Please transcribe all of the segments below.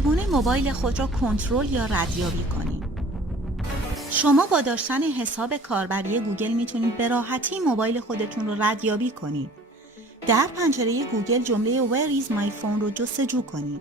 چگونه موبایل خود را کنترل یا ردیابی کنید؟ شما با داشتن حساب کاربری گوگل میتونید به راحتی موبایل خودتون رو ردیابی کنید. در پنجره گوگل جمله Where is my phone رو جستجو کنید.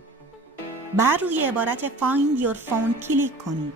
بعد روی عبارت Find your phone کلیک کنید.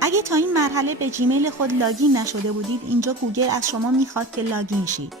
اگه تا این مرحله به جیمیل خود لاگین نشده بودید، اینجا گوگل از شما میخواد که لاگین شید.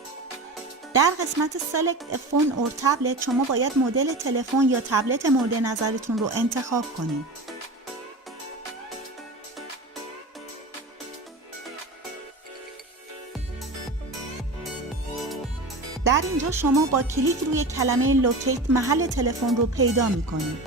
در قسمت Select a phone or tablet شما باید مدل تلفن یا تبلت مورد نظرتون رو انتخاب کنید. در اینجا شما با کلیک روی کلمه لوکیت محل تلفن رو پیدا می‌کنید.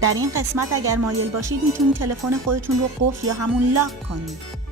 در این قسمت اگر مایل باشید میتونید تلفن خودتون رو قفل یا همون لاک کنید.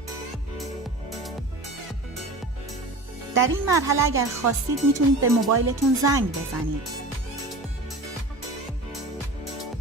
در این مرحله اگر خواستید میتونید به موبایلتون زنگ بزنید.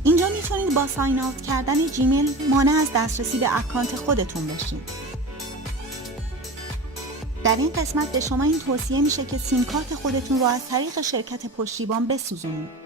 اینجا میتونید با ساین اوت کردن جیمیل مانع از دسترسی به اکانت خودتون بشید. در این قسمت به شما این توصیه میشه که سیم کارت خودتون رو از طریق شرکت پشتیبان بسوزونید.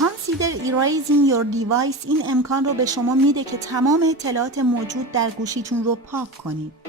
Consider erasing your device این امکان رو به شما میده که تمام اطلاعات موجود در گوشیتون رو پاک کنید.